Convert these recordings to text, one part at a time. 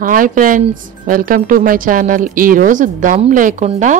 Hi friends, welcome to my channel. ఈరోజు దమ్ లేకుండా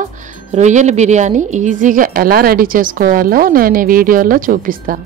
రొయ్యల బిర్యానీ ఈజీగా ఎలా రెడీ చేసుకోవాలో నేను ఈ వీడియోలో చూపిస్తాను.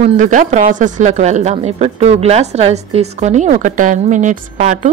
ముందుగా ప్రాసెస్లోకి వెళ్దాం. ఇప్పుడు 2 గ్లాస్ రైస్ తీసుకొని ఒక 10 మినిట్స్ పాటు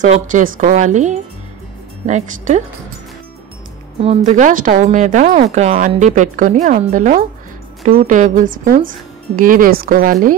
సోక్ చేసుకోవాలి. నెక్స్ట్ ముందుగా స్టవ్ మీద ఒక అండి పెట్టుకొని అందులో 2 టేబుల్ స్పూన్స్ గీ వేసుకోవాలి.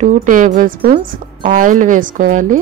2 టేబుల్ స్పూన్స్ ఆయిల్ వేసుకోవాలి.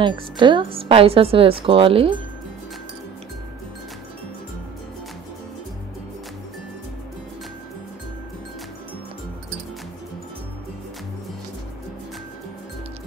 నెక్స్ట్ స్పైసెస్ వేసుకోవాలి.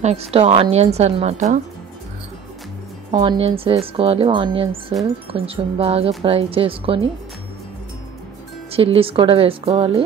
నెక్స్ట్ ఆనియన్స్ అన్నమాట. ఆనియన్స్ వేసుకోవాలి. ఆనియన్స్ కొంచెం బాగా ఫ్రై చేసుకొని చిల్లీస్ కూడా వేసుకోవాలి.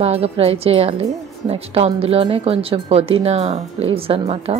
బాగా ఫ్రై చేయాలి. నెక్స్ట్ అందులోనే కొంచెం పుదీనా లీవ్స్ అన్నమాట.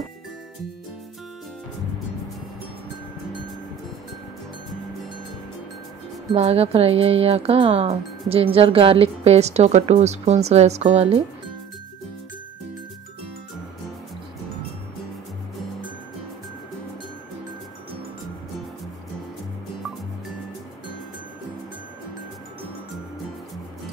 బాగా ఫ్రై అయ్యాక జింజర్ గార్లిక్ పేస్ట్ ఒక 2 స్పూన్స్ వేసుకోవాలి.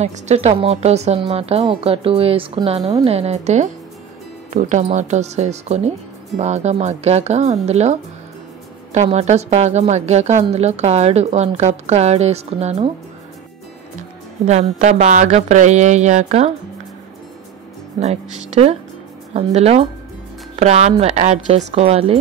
నెక్స్ట్ టమాటోస్ అన్నమాట. ఒక 2 వేసుకున్నాను నేనైతే. 2 టమాటోస్ వేసుకొని బాగా మగ్గాక అందులో టమాటోస్ బాగా మగ్గాక అందులో కర్డ్ 1 కప్ కర్డ్ వేసుకున్నాను. ఇదంతా బాగా ఫ్రై అయ్యాక నెక్స్ట్ అందులో ప్రాన్ యాడ్ చేసుకోవాలి.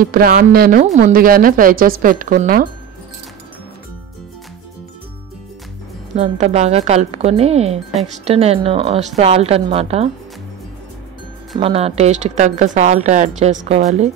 ఈ ప్రాన్ నేను ముందుగానే ఫ్రై చేసి పెట్టుకున్నా. అంతా బాగా కలుపుకొని నెక్స్ట్ నేను సాల్ట్ అన్నమాట, మన టేస్ట్కి తగ్గ సాల్ట్ యాడ్ చేసుకోవాలి.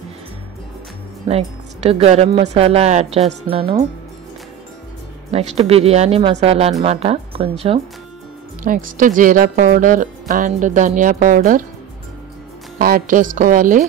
నెక్స్ట్ గరం మసాలా యాడ్ చేస్తున్నాను. నెక్స్ట్ బిర్యానీ మసాలా అన్నమాట కొంచెం. Next jeera powder and dhania powder add చేసుకోవాలి.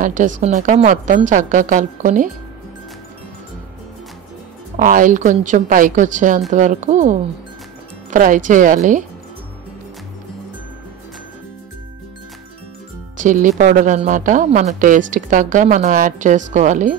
యాడ్ చేసుకున్నాక మొత్తం చక్కగా కలుపుకొని ఆయిల్ కొంచెం పైకి వచ్చేంత వరకు ఫ్రై చేయాలి. చిల్లీ పౌడర్ అన్నమాట, మన టేస్ట్కి తగ్గ మనం యాడ్ చేసుకోవాలి.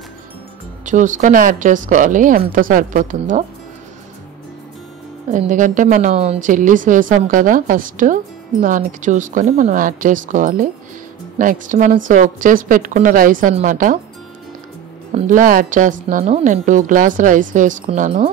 చూసుకొని యాడ్ చేసుకోవాలి ఎంత సరిపోతుందో. ఎందుకంటే మనం చిల్లీస్ వేసాం కదా ఫస్ట్, దానికి చూసుకొని మనం యాడ్ చేసుకోవాలి. నెక్స్ట్ మనం సోక్ చేసి పెట్టుకున్న రైస్ అన్నమాట అందులో యాడ్ చేస్తున్నాను. నేను 2 గ్లాస్ రైస్ వేసుకున్నాను.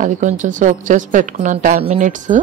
అది కొంచెం సోక్ చేసి పెట్టుకున్నాను 10 మినిట్స్.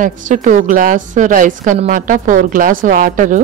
నెక్స్ట్ 2 గ్లాస్ రైస్కి అనమాట 4 గ్లాస్ వాటరు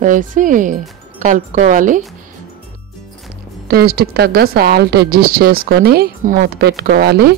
వేసి కలుపుకోవాలి. టేస్ట్కి తగ్గ సాల్ట్ అడ్జస్ట్ చేసుకొని మూత పెట్టుకోవాలి.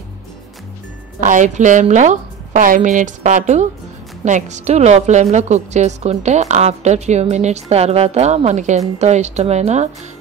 హై ఫ్లేమ్లో 5 మినిట్స్ పాటు, నెక్స్ట్ లో ఫ్లేమ్లో కుక్ చేసుకుంటే ఆఫ్టర్ ఫ్యూ మినిట్స్ తర్వాత మనకి ఎంతో ఇష్టమైన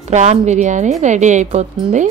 ప్రాన్ బిర్యానీ రెడీ అయిపోతుంది.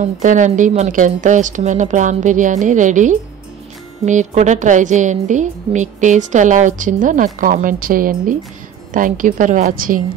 అంతేనండి, మనకి ఎంతో ఇష్టమైన ప్రాన్ బిర్యానీ రెడీ. మీరు కూడా ట్రై చేయండి. మీకు టేస్ట్ ఎలా వచ్చిందో నాకు కామెంట్ చేయండి. Thank you for watching.